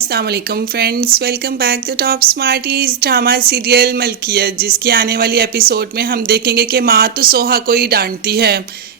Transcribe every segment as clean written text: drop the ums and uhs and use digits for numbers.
अस्सलाम वालेकुम friends, welcome back to top smarties drama serial Malkiyat, जिसकी आने वाली एपिसोड में हम देखेंगे कि माँ तो सोहा को ही डांटती है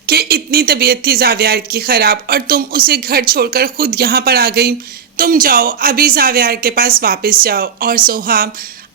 कि इतनी तबीयत थी जावियार की ख़राब और तुम उसे घर छोड़कर खुद यहाँ पर आ गई। तुम जाओ, अभी जावियार के पास वापस जाओ। और सोहा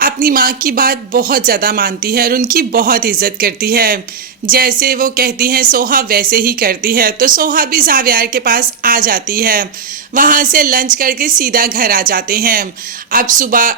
अपनी माँ की बात बहुत ज़्यादा मानती है और उनकी बहुत इज्जत करती है। जैसे वो कहती हैं सोहा वैसे ही करती है। तो सोहा भी जावियार के पास आ जाती है। वहाँ से लंच करके सीधा घर आ जाते हैं। अब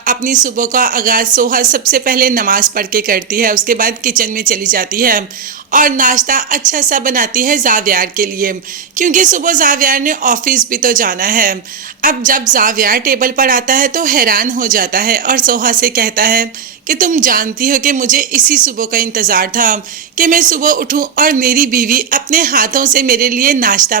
अपनी सुबह का आगाज़ सोहा सबसे पहले नमाज पढ़ के करती है। उसके बाद किचन में चली जाती है और नाश्ता अच्छा सा बनाती है जावियार के लिए, क्योंकि सुबह जावियार ने ऑफिस भी तो जाना है। अब जब जावियार टेबल पर आता है तो हैरान हो जाता है और सोहा से कहता है कि तुम जानती हो कि मुझे इसी सुबह का इंतज़ार था कि मैं सुबह उठूं और मेरी बीवी अपने हाथों से मेरे लिए नाश्ता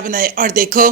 बनाए, और देखो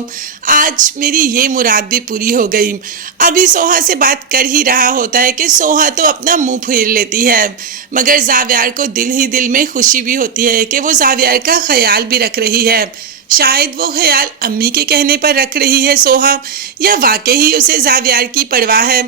आज मेरी ये मुराद भी पूरी हो गई। अभी सोहा से बात कर ही रहा होता है कि सोहा तो अपना मुंह फेर लेती है, मगर जावियार को दिल ही दिल में खुशी भी होती है कि वो जावियार का ख्याल भी रख रही है। शायद वो ख्याल अम्मी के कहने पर रख रही है सोहा, या वाकई ही उसे जावियार की परवाह है।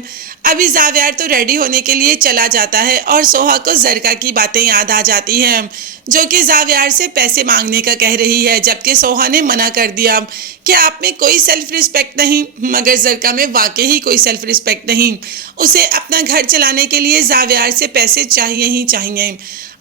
अभी जावियार तो रेडी होने के लिए चला जाता है और सोहा को जरका की बातें याद आ जाती हैं, जो कि जावियार से पैसे मांगने का कह रही है, जबकि सोहा ने मना कर दिया कि आप में कोई सेल्फ रिस्पेक्ट नहीं। मगर जरका में वाकई ही कोई सेल्फ रिस्पेक्ट नहीं। उसे अपना घर चलाने के लिए जावियार से पैसे चाहिए ही चाहिए।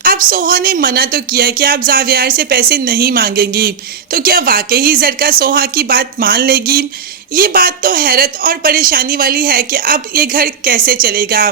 अब सोहा ने मना तो किया कि आप जावियार से पैसे नहीं मांगेंगी, तो क्या वाकई ही जरका सोहा की बात मान लेगी? ये बात तो हैरत और परेशानी वाली है कि अब ये घर कैसे चलेगा,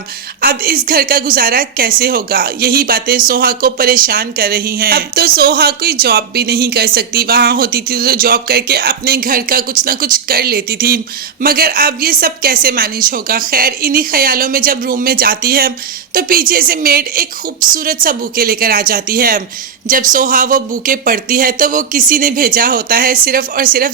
अब इस घर का गुजारा कैसे होगा। यही बातें सोहा को परेशान कर रही हैं। अब तो सोहा कोई जॉब भी नहीं कर सकती। वहाँ होती थी तो जॉब करके अपने घर का कुछ ना कुछ कर लेती थी, मगर अब ये सब कैसे मैनेज होगा। खैर, इन्हीं ख्यालों में जब रूम में जाती है तो पीछे से मेड एक खूबसूरत सा बुके लेकर आ जाती है। जब सोहा वो बुके पढ़ती है तो वो किसी ने भेजा होता है सिर्फ और सिर्फ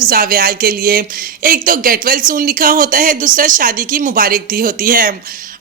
जावियार के लिए। एक तो गेट वेल सून लिखा होता है, दूसरा शादी की मुबारक दी होती है।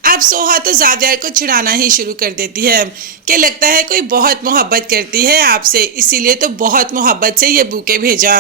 अब सोहा तो जावियार को चिढ़ाना ही शुरू कर देती है कि लगता है कोई बहुत मोहब्बत करती है आपसे, इसीलिए तो बहुत मोहब्बत से ये बुके भेजा।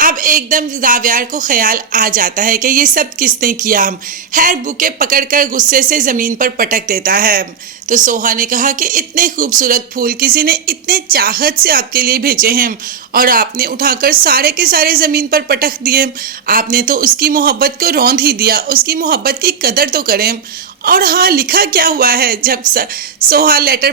अब एकदम जावियार को ख्याल आ जाता है कि ये सब किसने किया। खैर, बुके पकड़कर गुस्से से ज़मीन पर पटक देता है। तो सोहा ने कहा कि इतने खूबसूरत फूल किसी ने इतने चाहत से आपके लिए भेजे हैं और आपने उठाकर सारे के सारे ज़मीन पर पटक दिए। आपने तो उसकी मोहब्बत को रौंद ही दिया। उसकी मोहब्बत की कदर तो करें। और हाँ, लिखा क्या हुआ है। जब सोहा लेटर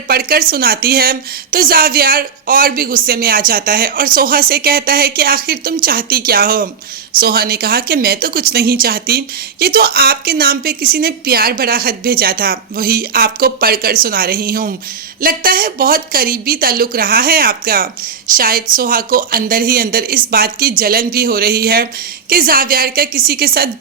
पढ़कर सुनाती है तो जावियार और भी गुस्से में आ जाता है और सोहा से कहता है कि आखिर तुम चाहती क्या हो। सोहा ने कहा कि मैं तो कुछ नहीं चाहती, ये तो आपके नाम पे किसी ने प्यार भरा खत भेजा था, वही आपको पढ़कर सुना रही हूँ। लगता है बहुत करीबी ताल्लुक रहा है आपका। शायद सोहा को अंदर ही अंदर इस बात की जलन भी हो रही है कि जावियार का किसी के साथ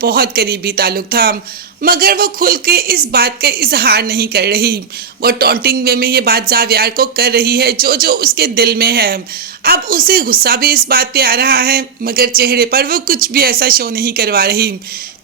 बहुत करीबी ताल्लुक था, मगर वो खुल के इस बात का इजहार नहीं कर रही। वो टॉन्टिंग वे में ये बात जावियार को कर रही है जो जो उसके दिल में है। अब उसे गुस्सा भी इस बात पे आ रहा है, मगर चेहरे पर वो कुछ भी ऐसा शो नहीं करवा रही।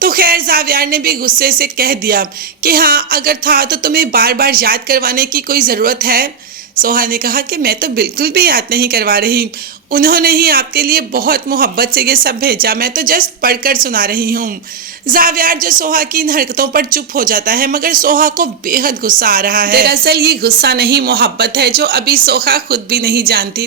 तो खैर, जावियार ने भी गुस्से से कह दिया कि हाँ, अगर था तो तुम्हें बार बार याद करवाने की कोई ज़रूरत है। सोहा ने कहा कि मैं तो बिल्कुल भी याद नहीं करवा रही, उन्होंने ही आपके लिए बहुत मोहब्बत से ये सब भेजा, मैं तो जस्ट पढ़कर सुना रही हूँ। जावियार जो सोहा की इन हरकतों पर चुप हो जाता है, मगर सोहा को बेहद गुस्सा आ रहा है। दरअसल ये गुस्सा नहीं, मोहब्बत है, जो अभी सोहा खुद भी नहीं जानती।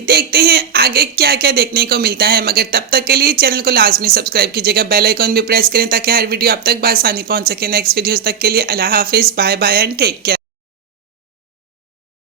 देखते हैं आगे क्या क्या देखने को मिलता है, मगर तब तक के लिए चैनल को लाजमी सब्सक्राइब कीजिएगा, बेल आइकॉन भी प्रेस करें ताकि हर वीडियो आप तक बआसानी पहुंच सके। नेक्स्ट वीडियोस तक के लिए अल्लाह हाफिज, bye bye and take care.